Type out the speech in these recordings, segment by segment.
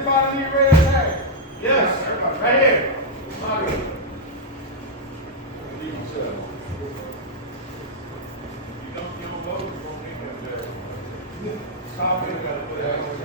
anybody need red tag? Yes, right here. Bobby. You don't vote, you won't get that. Stop it, gotta put that on there.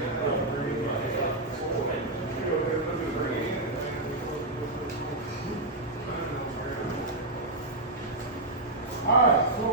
Alright, so,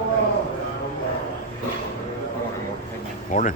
Morning.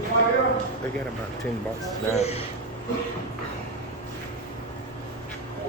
anybody else? They got about $10 now.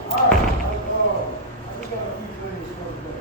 Alright, I just got a few things for today.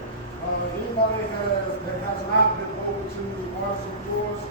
Anybody that has not been over to Arsenal Doors,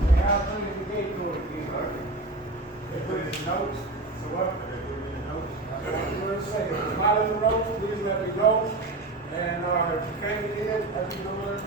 they have things to gate door again. They put it in notes, so what? They put it in notes. That's what I'm going to say. If it's not in the notes, please let me go. And if you came in, have you done?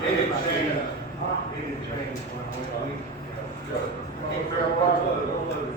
They didn't change. Huh? They didn't change when I went on. Can't feel right.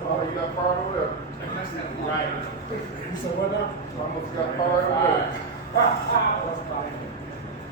Oh, you got part of it. Right. You said what now? Almost got part of it. That's fine.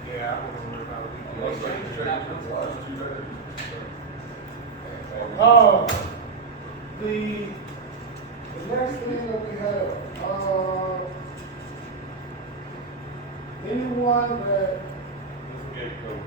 Yeah, I wouldn't worry about it. Let's make the change in the last 2 days. The next thing that we have, anyone that Gate code.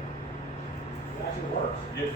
actually works. Yes.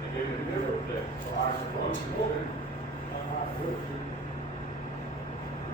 They gave me the middle of that. So I suppose.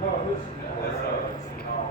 No, this. Oh.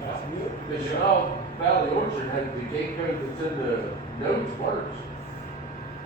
That's good. The Chanel Valley Orchard had the gate code that's in the notes works.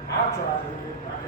I've tried to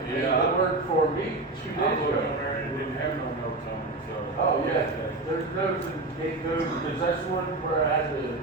get it. It worked for me 2 I days looked on ago. there and it didn't have no notes on it, so. Oh, yeah, there's notes in the gate code, because that's one where I had to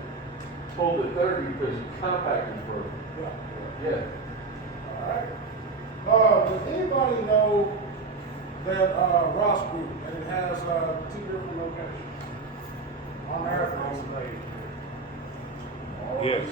hold it 30 because it's compacted for, Yeah. yeah. Alright. Does anybody know that, Ross Group, and it has, 2 different locations? On airplanes. Yes.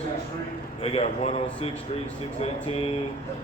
They got one on 6th Street, 618, and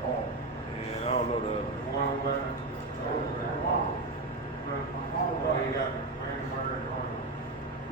I don't know the other. One line. Oh, you got the Randburg on.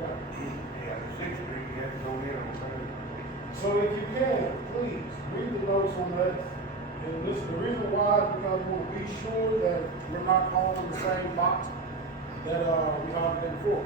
Yeah, the 6th Street, you have to go in on Thursday. So if you can, please, read the notes on that. And this is the reason why, because we want to be sure that we're not calling the same box that, we called it before.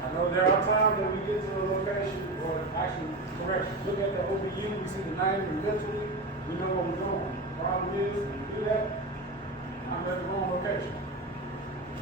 I know there are times that we get to a location, or actually, correct, look at the OBU, we see the name, and eventually, we know where we're going. Problem is, when you do that, I'm at the wrong location.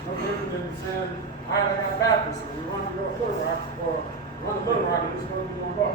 No different than saying, all right, I got Baptist, so we run to go to Little Rock, or run to Little Rock, and it's going to be one buck.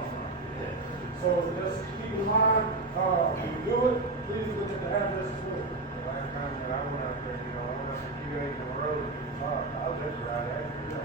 So just keep in mind, when you do it, please look at the address as well. The last time that I went out there, you know, I went up a few days in a row to the park. I was just right after, you know.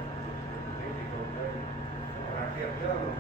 Empty go crazy. And I kept telling them,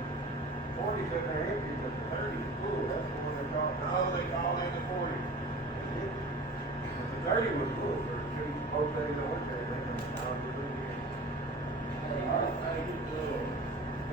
40's in there empty, but the 30 is full. That's the one they called. No, they called in the 40. But the 30 was full for both days I went there. They were out to do it. All right, thank you.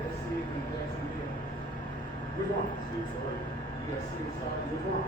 Let's see if we got some here. Which one? You got six sides, which one?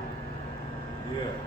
Yeah.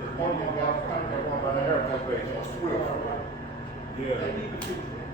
The one you got, kind of one by the haircut place on Swift. Yeah. They need to fix that.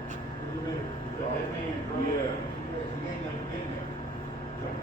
That man, Yeah. he ain't never been there.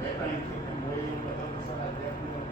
That thing took him way on the other side, definitely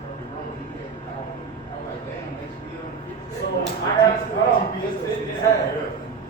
from the road. He had to call me. I was like, damn, they still on the So I got,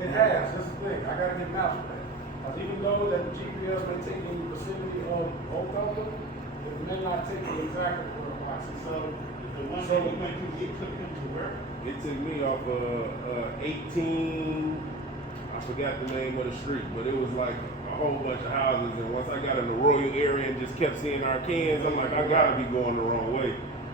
it has, this is the thing, I gotta get master plan. Because even though that the GPS may take you in the vicinity of both of them, it may not take you exactly where it wants. So the one that he went to, it took him to where? It took me off 18, I forgot the name of the street, but it was like a whole bunch of houses. And once I got in the Royal area and just kept seeing Arcans, I'm like, I gotta be going the wrong way.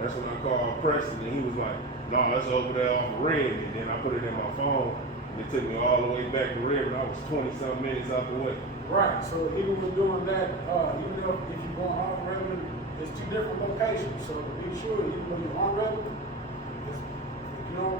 That's when I called Preston, and he was like, no, it's over there off of Red. And then I put it in my phone, and it took me all the way back to Red, but I was 20-some minutes out the way. Right, so even with doing that, even if you're going on Redmond, it's 2 different locations. So to be sure, even when you're on Redmond, if you don't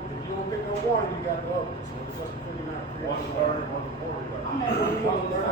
pick up one, you got the other. So it's just figuring out. One's 30, one's 40. I'm not really on the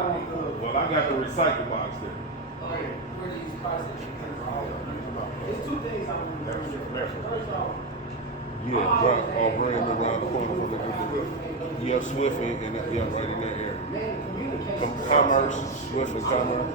Well, I got the recycle box there. Where these prices come from? There's 2 things I want to know. First off, Yeah, drop off Brandon around the corner from the yeah, Swift and yeah, right in that area. Commerce, Swift and Commerce.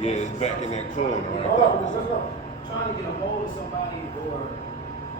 Yeah, it's back in that corner right Hold on, let's go. trying to get a hold of somebody or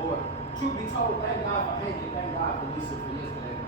But truth be told, thank God for Hank and thank God for Lisa for yesterday.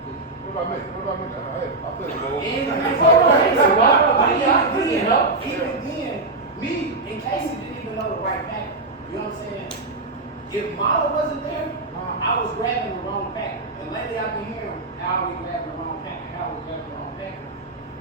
What about me? What about me? Hey, I feel it, bro. Even then, me and Casey didn't even know the right packer. You know what I'm saying? If Milo wasn't there, I was grabbing the wrong packer. And lately I've been hearing how we grabbing the wrong packer, how we grabbing the wrong packer.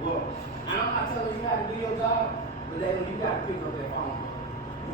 Well, and I'm not telling you how to do your job, but then you got to pick up that phone.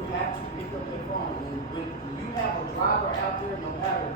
You have to pick up that phone. When you have a driver out there, no matter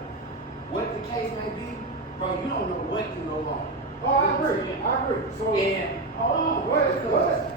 what the case may be, bro, you don't know what can go wrong. Oh, I agree. So, And hold on, because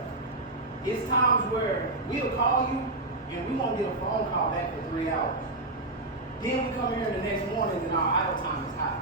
it's times where we'll call you and we won't get a phone call back for 3 hours. Then we come here the next morning and our idle time is high.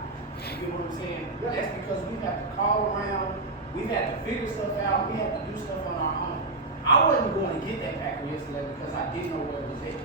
You get what I'm saying? Yeah. That's because we have to call around, we've had to figure stuff out, we had to do stuff on our own. I wasn't going to get that packer yesterday because I didn't know where it was at.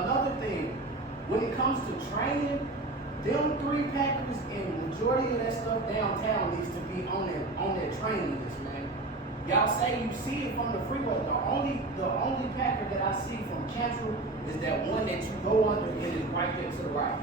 Another thing, when it comes to training, them 3 packers and majority of that stuff downtown needs to be on their training list, man. Y'all say you see it from the freeway. The only packer that I see from Cantrell is that one that you go under and is right there to the right.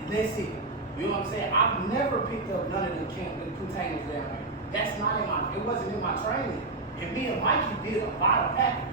And that's it. You know what I'm saying? I've never picked up none of the containers down there. That's not it wasn't in my training. And me and Mikey did a lot of packers.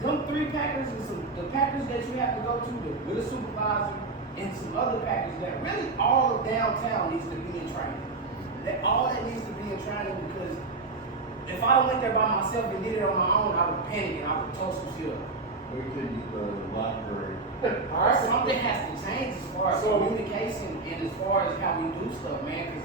Them 3 packers and the packers that you have to go to with a supervisor and some other packers that really all of downtown needs to be in training. All that needs to be in training because if I went there by myself and did it on my own, I would panic and I would toss some shit up. We could use the library. all right. Something has to change as far as communication and as far as how we do stuff, man.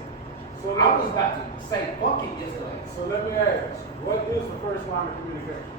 So Cause I was about to say fuck it yesterday. So let me ask, what is the first line of communication?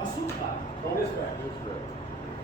A supervisor. Dispatch.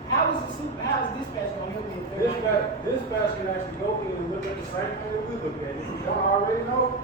How is dispatch gonna help me? If they're not- Dispatch can actually go in and look at the same thing that we look at. If you don't already know,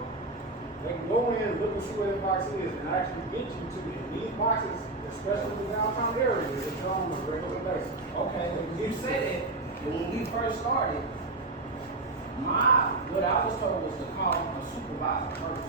they can go in, look and see where the box is, and actually get you to it. These boxes, especially in the downtown area, is done on a regular basis. Okay, you said it, but when we first started, what I was told was to call a supervisor first,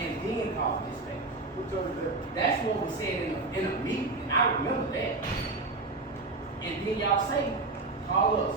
and then call dispatch. Who told you that? That's what we said in a meeting, and I remember that. And then y'all say, call us.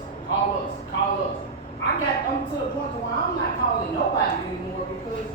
I'm to the point where I'm not calling nobody anymore because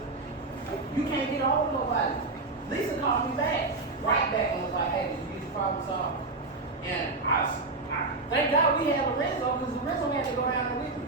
you can't get hold of nobody. Lisa called me back, right back, and was like, hey, did you get your problem solved? And I thank God we had Lorenzo, because Lorenzo had to go down there with me.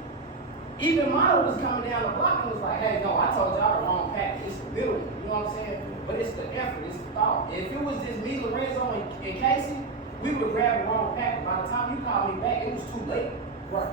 Even Milo was coming down the block and was like, hey, no, I told y'all the wrong package. It's the middle one, you know what I'm saying? But it's the effort, it's the thought. If it was just me, Lorenzo, and Casey, we would grab the wrong package. By the time you called me back, it was too late. Right.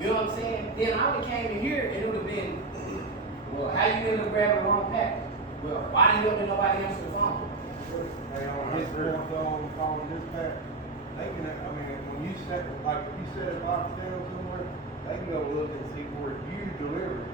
You know what I'm saying? Then I would have came in here and it would have been, well, how you end up grabbing the wrong package? Well, why didn't nobody answer the phone? Hey, on his point on calling dispatch, they can, I mean, when you set, like, if you set a box down somewhere, they can go look and see where you delivered.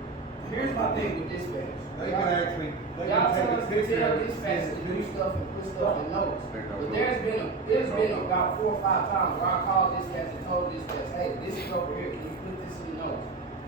Here's my thing with dispatch. They can actually, they Y'all can take tell a us to picture. tell of it, dispatch send to it do you. stuff and put stuff in notes. But there's been about 4 or 5 times where I called dispatch and told dispatch, hey, this is over here, can you put this in the notes?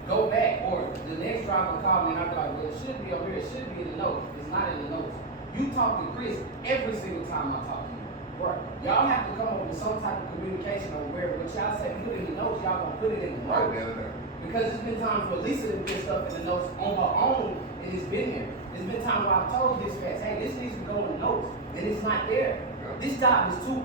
Go back, or the next driver called me and I'll be like, well, it should be over here, it should be in the notes. It's not in the notes. You talk to Chris every single time I talk to you. Right. Y'all have to come up with some type of communication on where what y'all say put in the notes, y'all gonna put it in the notes. Because it's been times for Lisa to put stuff in the notes on her own, and it's been there. There's been times where I've told dispatch, hey, this needs to go in the notes, and it's not there. This job is too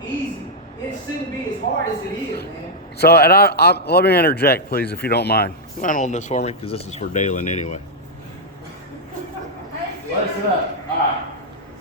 easy. It shouldn't be as hard as it is, man. So, and I let me interject, please, if you don't mind. You mind holding this for me? Because this is for Dalen anyway. Listen up. Alright.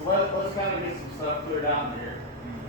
So let's kind of get some stuff cleared out in here.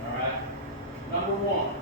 Alright. Number 1.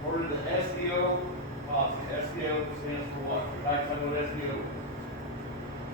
According to the SDO policy, SDO stands for what? Everybody tell me what SDO is.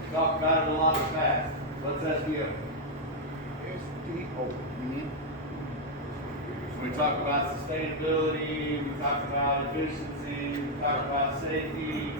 We talked about it a lot in the past. What's SDO? We talk about sustainability, we talk about efficiency, we talk about safety,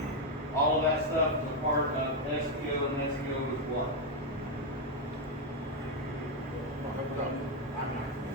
all of that stuff is a part of SEO, and SEO is what?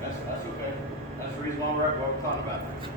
That's okay. That's the reason why we're talking about that.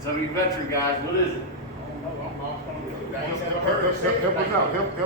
Some of you veteran guys, what is it? Help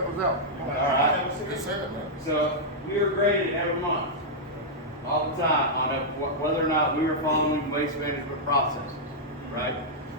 us out. Alright. So we are graded every month, all the time, on whether or not we are following waste management processes, right?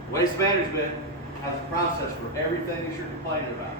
Waste management has a process for everything that you're complaining about,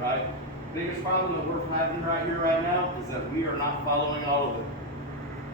right? Biggest problem that we're having right here, right now, is that we are not following all of it,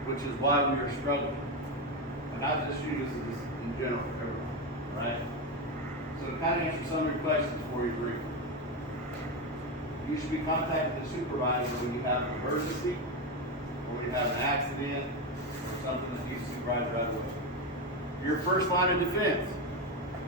which is why we are struggling. And not just you, this is just in general for everyone, right? So to kind of answer some of your questions for you briefly, you should be contacting the supervisor when you have an emergency, or when you have an accident, or something that needs supervisor out of the way. Your first line of defense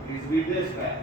needs to be dispatch.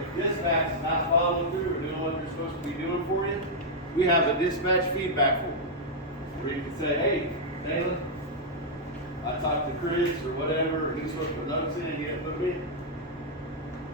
If dispatch is not following through or doing what they're supposed to be doing for you, we have a dispatch feedback form where you can say, hey, Taylor, I talked to Chris or whatever, he's supposed to put notes in and he didn't put them in.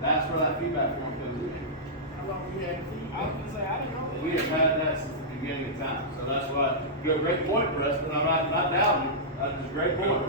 That's where that feedback form comes in. How long you had feet? I was gonna say, I didn't know that. We have had that since the beginning of time, so that's why, you have a great point, Preston, I'm not doubting it, that's just a great point.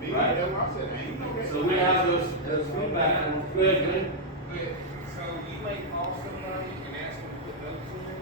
Me, Right. that's what I said, ain't no. So we have those feedback forms, go ahead, Glenn. But, so you may call somebody and ask them to put notes in there,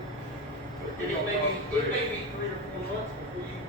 and it may be 3 or 4 months before you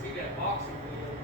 see that box again,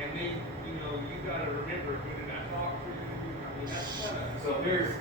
and then, you know, you gotta remember, who did I talk to? I mean, that's kind of. So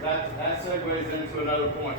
that segues into another point.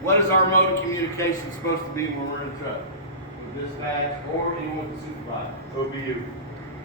What is our mode of communication supposed to be when we're in the truck? With dispatch or even with the supervisor? OBU.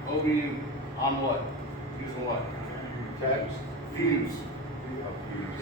OBU on what? Using what? Taps. Fuse.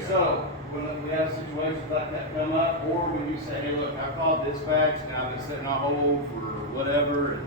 So, when we have situations like that come up, or when you say, hey, look, I called dispatch, and I've been sitting on hold for whatever,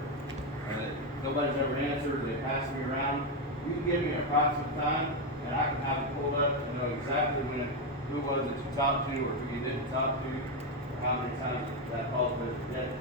and nobody's ever answered, they pass me around, you can give me an approximate time, and I can have it pulled up and know exactly who was it you talked to, or who you didn't talk to, or how many times that call's been rejected.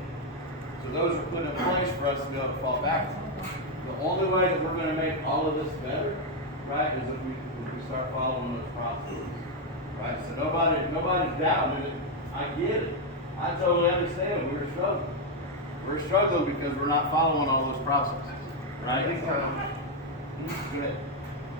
So those are put in place for us to be able to fall back on. The only way that we're gonna make all of this better, right, is if we start following those processes, right? So nobody's doubting it. I get it. I totally understand. We're struggling. We're struggling because we're not following all those processes, right? Go ahead.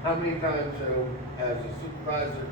How many times, so, as a supervisor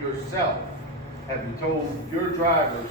yourself, have you told your drivers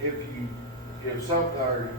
if something, or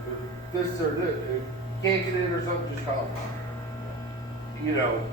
if this or this, if you can't get in or something, just call them? You know,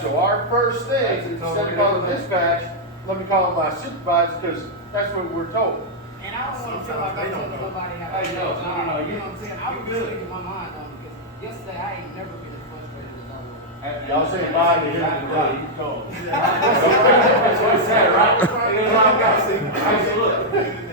so our first thing, That's instead of totally calling different. dispatch, let me call my supervisor, because that's what we're told. And I don't wanna feel like I'm telling nobody how to Hey, do no, their job. no, You know what I'm saying? I you was good. speaking my mind on it, because yesterday I ain't never been as frustrated as I was. Y'all say bye to him today, you call him. That's what he said, right?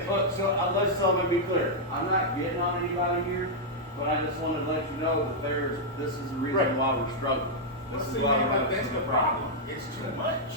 Look, so let's tell them to be clear. I'm not getting on anybody here, but I just wanted to let you know that this is the reason why we're struggling. This is See, why man, we're but having that's some the problem. It's too much.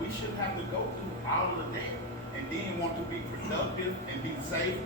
We shouldn't have to go through all of that and then want to be productive and be safe.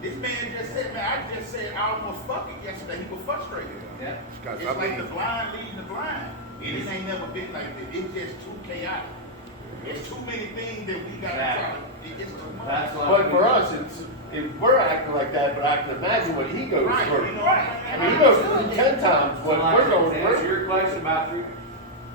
This man just said, man, I just said I almost fucked it yesterday. He was frustrated. Yeah. It's like the blind leading the blind. And it ain't never been like this. It's just too chaotic. There's too many things that we got to try. It's just too much. That's why. But for us, we're acting like that, but I can imagine what he goes Right, through. you know what I'm I saying? mean, he goes through 10 times what we're going To answer through. your question about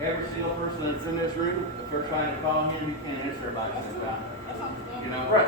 every single person that's in this room, if they're trying to call him, he can't answer everybody at the same time. That's understandable. You know? Right,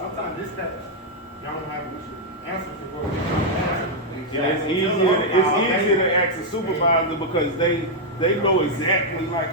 Sometimes dispatch, y'all don't have answers to what you're answer. Yeah, it's easier to ask a supervisor because they know exactly, like,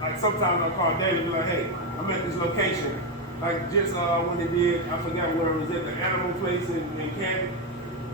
like sometimes I call David and be like, hey, I'm at this location. Like just when they did, I forgot where it was at, the animal place in Canton.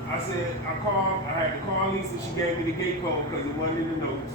I said, I had to call Lisa, she gave me the gate code because it wasn't in the notes.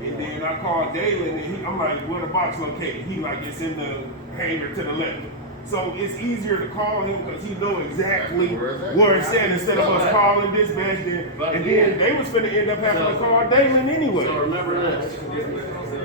And then I called Dalen and I'm like, where the box located? He like, it's in the hangar to the left. So it's easier to call him because he know exactly where it's at instead of us calling dispatch there. And then they was finna end up having to call Dalen anyway. So remember this.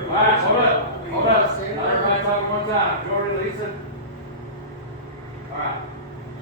All right, hold up. Not everybody talk one time. Jordan, Lisa. All right.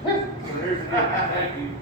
So here's the deal. Thank you.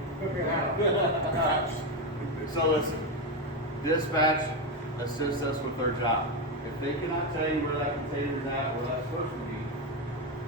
So listen, dispatch assists us with their job. If they cannot tell you where that container's at, where that's supposed to be,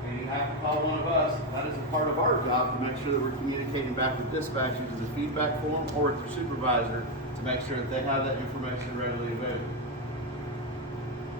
and you have to call one of us, that is a part of our job to make sure that we're communicating back with dispatch either the feedback form or with their supervisor to make sure that they have that information readily available.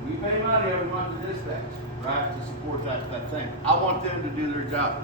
We pay money every month to dispatch, right, to support that thing. I want them to do their job,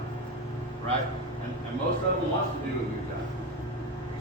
right? And most of them wants to do what we've done.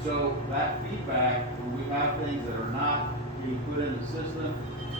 So that feedback, when we have things that are not being put in the system,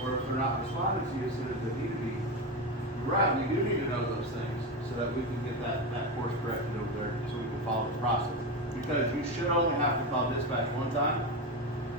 or or if they're not responding to you, so that they need to be. You're right, we do need to know those things, so that we can get that course corrected over there, so we can follow the process. Because you should only have to call dispatch one time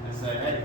and say, hey,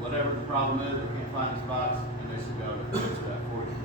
whatever the problem is, we can't find the spots, and they should go to fix that for you.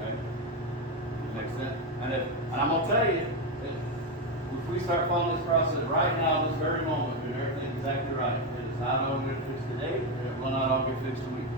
Okay? Makes sense? And I'm gonna tell you, if we start following this process right now, this very moment, doing everything exactly right, it is not all get fixed today, and it will not all get fixed a week.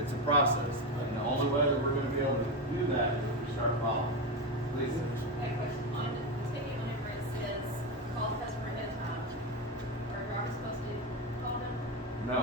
It's a process, and the only way that we're gonna be able to do that is if we start following. Please. I have a question. On the ticket, whenever it says call the customer ahead of time, are drivers supposed to call them? No.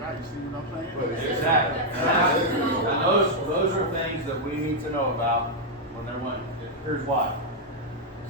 Right, you see what I'm saying? Exactly. That's- And those are things that we need to know about when they're running. Here's why.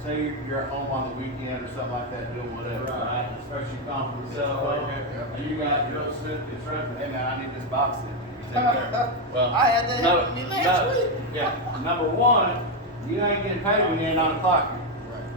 Say you're at home on the weekend or something like that, doing whatever, right? Especially you come from the cell phone, and you got your Smith construction, hey man, I need this box in. You take care. Well, I had that happen to me last week. Yeah, number one, you ain't getting paid when you ain't on the clock.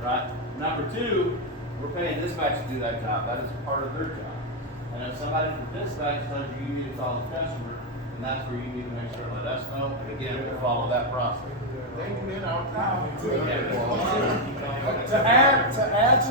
Right? Number two, we're paying dispatch to do that job. That is part of their job. And if somebody from dispatch tells you you need to call the customer, then that's where you need to make sure to let us know. And again, we'll follow that process. They do that all the time. To add to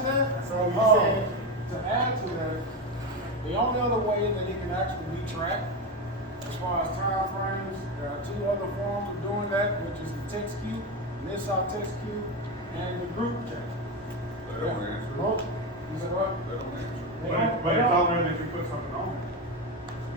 that, So you said, to add to that, the only other way that it can actually be tracked, as far as time frames, there are two other forms of doing that, which is the text queue, this our text queue, and the group chat. They don't answer. Both. You said what? They don't answer. They don't- they don't- that you put something on.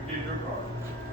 You did your part.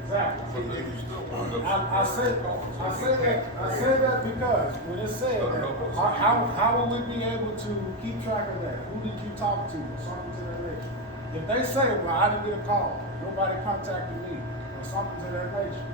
Exactly. But then you still wind up. I said that because when it said that, how will we be able to keep track of that? Who did you talk to, or something to that nature? If they say, well, I didn't get a call, nobody contacted me, or something to that nature,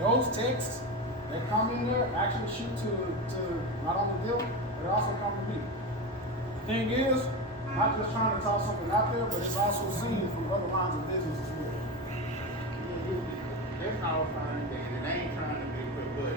those texts that come in there actually shoot to not only them, but also come to me. The thing is, not just trying to toss something out there, but it's also seen from other lines of business as well. that's all fine, and it ain't trying to be quick, but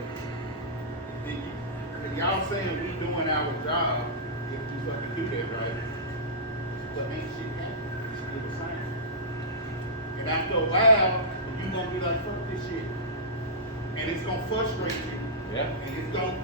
if y'all saying we doing our job, if you fucking do that right, but ain't shit happening, it's still the same. And after a while, you gonna be like, fuck this shit. And it's gonna frustrate you. Yeah. And it's gonna,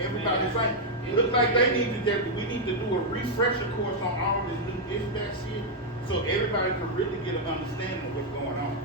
everybody's like, it looks like they need to, we need to do a refresher course on all this new dispatch shit, so everybody can really get an understanding of what's going on.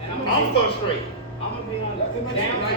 And I'm frustrated. I'm gonna be honest, It makes it like-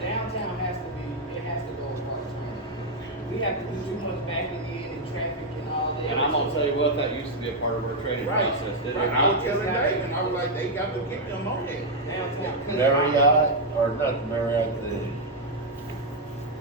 downtown has to be, it has to go as far as training. We have to do too much backing in and traffic and all that. And I'm gonna tell you what, that used to be a part of our training Right. process, didn't Right. it? I was telling Dave, and I was like, they got to get them on that. Downtown. Marriott, or not the Marriott,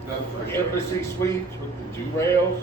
the Embassy Suites with the 2 rails.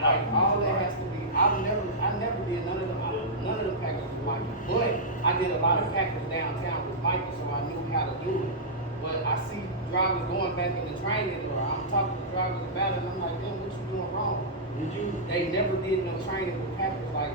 Like, all that has to be, I never did none of them packages with Michael. But I did a lot of packages downtown with Michael, so I knew how to do it. But I see drivers going back in the training, or I'm talking to drivers about it, and I'm like, damn, what you doing wrong? They never did no training with packages like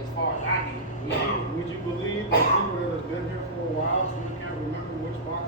as far as I did. Would you believe that people that have been here for a while still can't remember which box?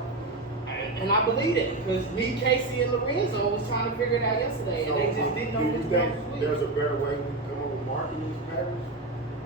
And I believe it, because me, Casey, and Lorenzo was trying to figure it out yesterday, and they just didn't know which one was which. There's a better way we can come up with marketing these packages?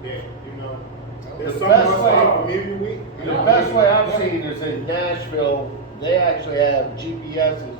That, you know, there's The some best months way- I'm familiar with. The best way I've seen is in Nashville, they actually have GPSs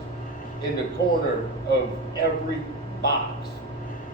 in the corner of every box.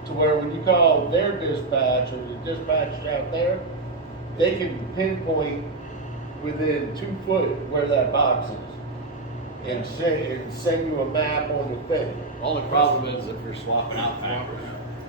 To where when you call their dispatch or the dispatch out there, they can pinpoint within 2 foot where that box is. And send you a map on the thing. Only problem is if you're swapping out Packers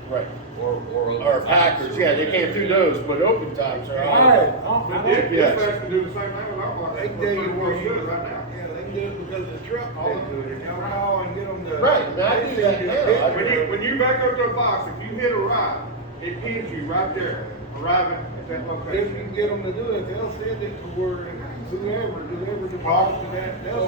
Right. or Or Packers, yeah, they can't do those, but open tops are all. Yes. Dispatch can do the same thing with our block. They can tell you where you- right now. Yeah, they can do it because the truck All can't do it. If y'all call and get them to. Right, and I do that now. When you back up to a box, if you hit a ride, it pins you right there, arriving at that If you location. can get them to do it, they'll send it to where whoever deposited that, they'll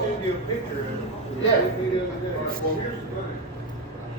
send you a picture of it. Yeah. They did the other day. Well, here's the thing,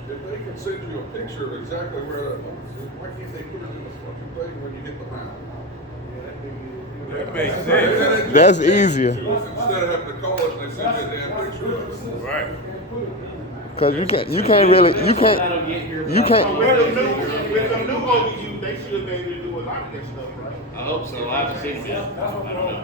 if they can send you a picture of exactly where that box is, why can't they put it in the fucking thing when you hit the map? That makes sense. That's easier. Instead of having to call it and they send you a damn picture of it. Right. Cause you can't really, you can't. With the new OBU, they should be able to do a lot of that stuff, right? I hope so, I haven't seen it yet. I don't know.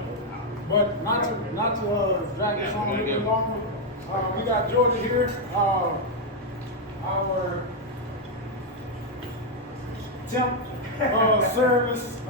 But not to drag this on a little bit longer, we got Georgia here, our temp service.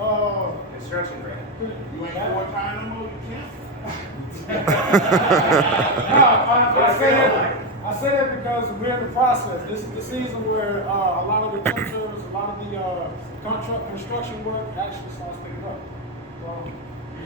Construction grant. You ain't full-time no more, you can't. I say that because we're in the process. This is the season where a lot of the temp service, a lot of the construction work actually starts picking up. So, You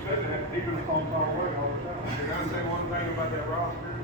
said that people are gonna call away all the time. Can I say one thing about that Ross group?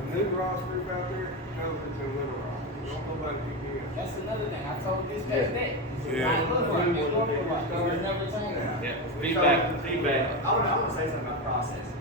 The new Ross group out there goes into Little Rock. Don't nobody keep it. That's another thing. I told this guy that. Yeah. I look right. It look right. We're never saying that. Feedback. I want to say something about processes.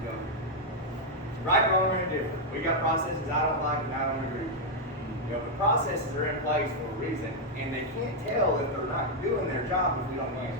You know, right, wrong, or indifferent. We got processes I don't like and I don't agree with. You know, the processes are in place for a reason, and they can't tell if they're not doing their job if we don't use them.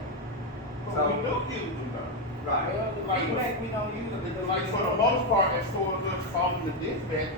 So we do use them though. Right. Like, we don't use it. because Like we for the don't- most part, as far as us calling the dispatch,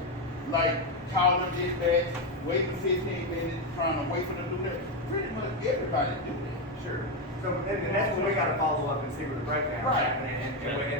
like calling dispatch, waiting 15 minutes, trying to wait for them to do that. Pretty much everybody do that. Sure. So, and that's when we gotta follow up and see where the breakdown is Right. happening,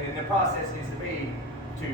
and the process needs to be to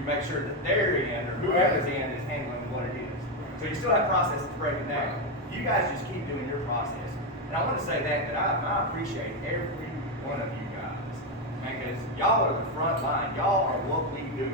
make sure that their end, or whoever's end is handling what it is. So you still have processes to break it down. You guys just keep doing your process. And I wanna say that I appreciate every one of you guys, because y'all are the front line, y'all are what we do.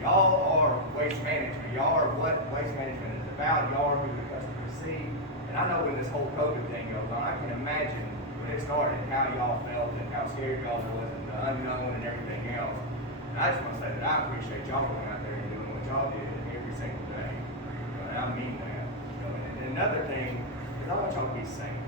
Y'all are waste management, y'all are what waste management is about, y'all are who the customers see. And I know when this whole COVID thing goes on, I can imagine when it started, how y'all felt and how scared y'all was and the unknown and everything else. And I just want to say that I appreciate y'all going out there and doing what y'all did every single day. And I mean that. And another thing is I want y'all to be safe.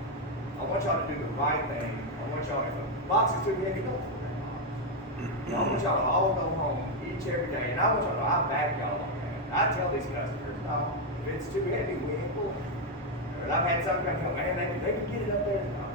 I want y'all to do the right thing. I want y'all, if a box is too heavy, don't put that box. I want y'all to all go home each every day. And I want y'all to know I back y'all on that. I tell these customers, no, if it's too heavy, we ain't pulling it. And I've had some guys go, man, they can get it up there. No.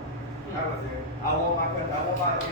I want my, I want them to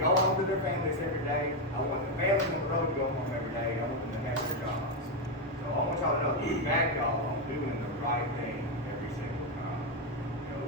go home to their families every day. I want the families on the road to go home every day. I want them to have their jobs. So I want y'all to know we back y'all on doing the right thing every single time. You know,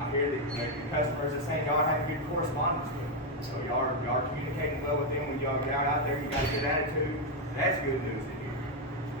I hear that the customers are saying y'all have good correspondence with them. So y'all are communicating well with them when y'all get out there. You got a good attitude. That's good news to hear.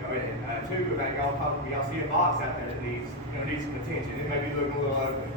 You know, and two, about y'all see a box out there that needs some attention. It may be looking a little ugly.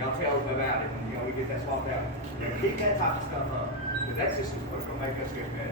Y'all tell them about it, and we get that swapped out. Keep that type of stuff up, because that's just what's gonna make us get better.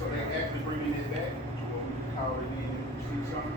So they actually bringing it back, or we call it in and see something.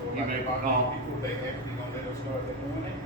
So You like may about call. people, they actually gonna let us start that doing it.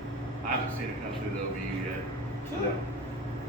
I haven't seen it come through the OBU yet. Sure.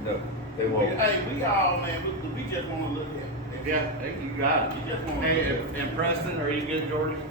No, they won't. Hey, we all, man, we just wanna look at it. Yeah, hey, you got it. You just wanna Hey, look at it. and Preston, are you good, Jordan?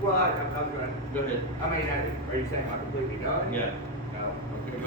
Well, I was gonna, Go ahead. I mean, are you saying I'm completely done? Yeah. No. Okay, go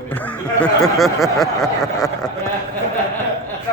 So,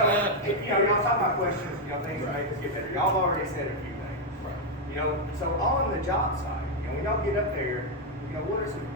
y'all talk about questions, things that make us get better. Y'all already said a few things. So on the job site, when y'all get up there,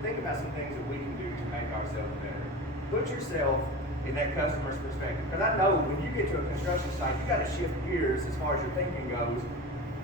think about some things that we can do to make ourselves better. Put yourself in that customer's perspective. Because I know when you get to a construction site, you gotta shift gears as far as your thinking goes.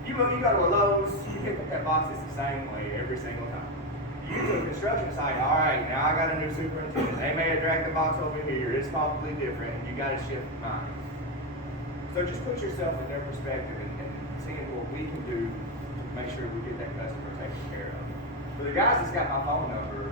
You go to a Lowe's, you pick up that box, it's the same way every single time. You get to a construction site, all right, now I got a new superintendent. They may have dragged the box over here, it's probably different, and you gotta shift mine. So just put yourself in their perspective and seeing what we can do to make sure we get that customer taken care of. For the guys that's got my phone number,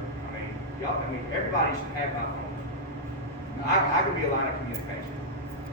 everybody should have my phone number. I can be a line of communication.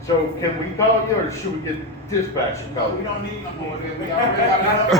So can we call you, or should we get dispatch to call We you? don't need no more than we already have enough. To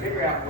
figure out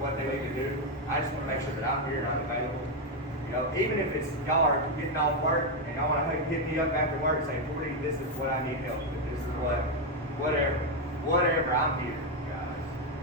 what they need to do, I just wanna make sure that I'm here and I'm available. Even if it's y'all are getting off work and y'all wanna hit me up after work and say, Woody, this is what I need help with, this is whatever, I'm here, guys.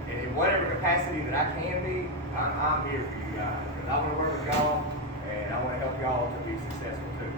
And in whatever capacity that I can be, I'm here for you guys. Cause I wanna work with y'all and I wanna help y'all to be successful too.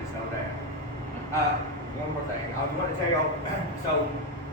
Just know that. One more thing, I was going to tell y'all, so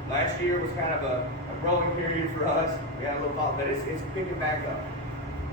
last year was kind of a growing period for us. We had a little thought, but it's picking back up.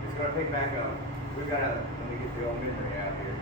It's going to pick back up. We've got to, let me get the old memory out here.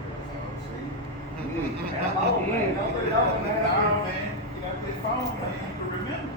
Man, I'm old, man. Don't put it on, man. Nah, man, you got this phone, man, you can remember.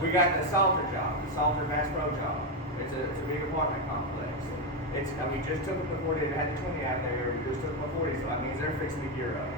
We got the Salter job, the Salter Bass Pro job. It's a big apartment complex. we just took them before they had the 20 out there, we just took them before, so that means they're fixing to gear up.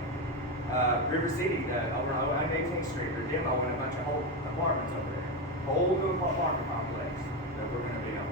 River City, over on 18th Street, they're demoing a bunch of whole apartments over there. Whole new apartment complex that we're gonna be on.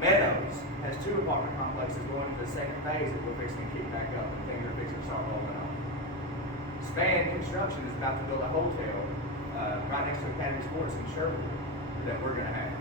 Meadows has 2 apartment complexes going to the second phase that we're fixing to kick back up, and things are fixing to start rolling out. Span Construction is about to build a hotel, right next to Academy Sports in Sherwood that we're gonna have.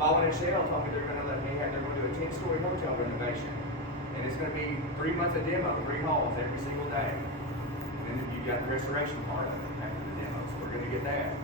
Baldwin and Shell told me they're gonna do a 10-story hotel renovation. And it's gonna be 3 months of demo, 3 halls every single day. And then you got the restoration part of it after the demo, so we're gonna get that.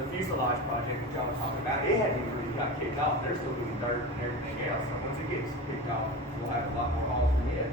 The fuselage project that y'all was talking about, it hadn't even really got kicked off. They're still doing dirt and everything else. So once it gets kicked off, we'll have a lot more halls than yet.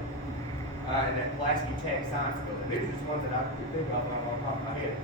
And that Pulaski Tech Science Building, these are just ones that I could think of on the top of my head.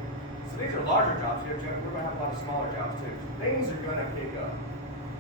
So these are larger jobs here. We're gonna have a lot of smaller jobs too. Things are gonna pick up.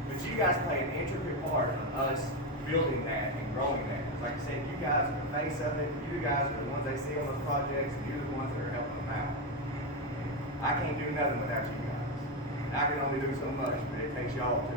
But you guys play an intricate part in us building that and growing that. Like I said, you guys are the face of it. You guys are the ones they see on those projects, and you're the ones that are helping them out. I can't do nothing without you guys. And I can only do so much, but it takes y'all to.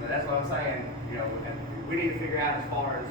So that's what I'm saying. You know, and we need to figure out as far as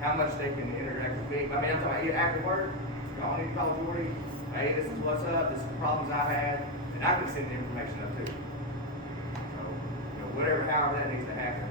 how much they can interact with me. I mean, I'm talking about after work. Y'all need to call Jordy. Hey, this is what's up. This is the problems I've had, and I can send the information up too. Whatever, however that needs to happen,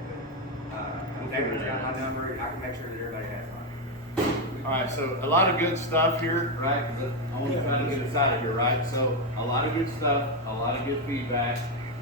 but, David's got my number, I can make sure that everybody has mine. All right, so a lot of good stuff here, right? 'Cause I want to try to get us out of here, right? So a lot of good stuff, a lot of good feedback.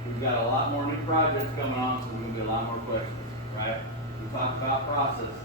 We've got a lot more new projects coming on, so we're gonna get a lot more questions, right? We talked about processes.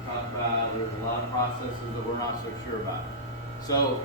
We talked about there's a lot of processes that we're not so sure about. So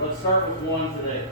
let's start with one today.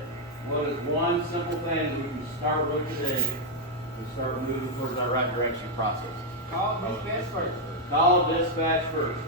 What is one simple thing that we can start with today to start moving towards our right direction process? Call dispatch first. Call dispatch first.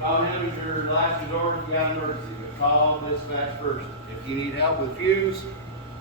Call him as your last resort if you got an emergency, but call dispatch first. If you need help with fuse,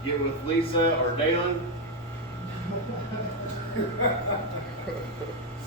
get with Lisa or Dalen.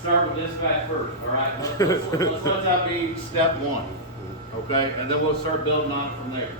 Start with dispatch first, all right? Let's let that be step one, okay? And then we'll start building on it from there.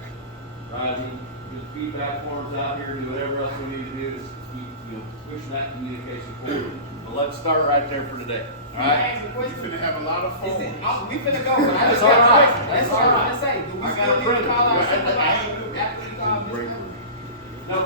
Right? Get feedback forms out here, do whatever else we need to do to keep, push that communication forward. But let's start right there for today. All right? You're finna have a lot of Is fun. it, we finna go, but I That's just all got a right. question. That's all right. Let's say, do we I still got a need to printer. call our Well, supervisor after we call this number? No,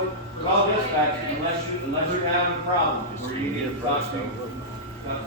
call dispatch unless you're having a problem where you need to talk to the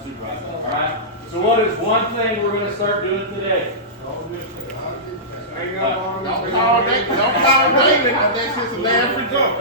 supervisor. All right? So what is one thing we're gonna start doing today? Don't call David unless it's a last resort.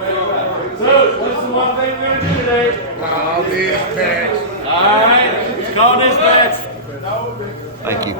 So, what's the one thing we're gonna do today? Call dispatch. All right, call dispatch. Thank you.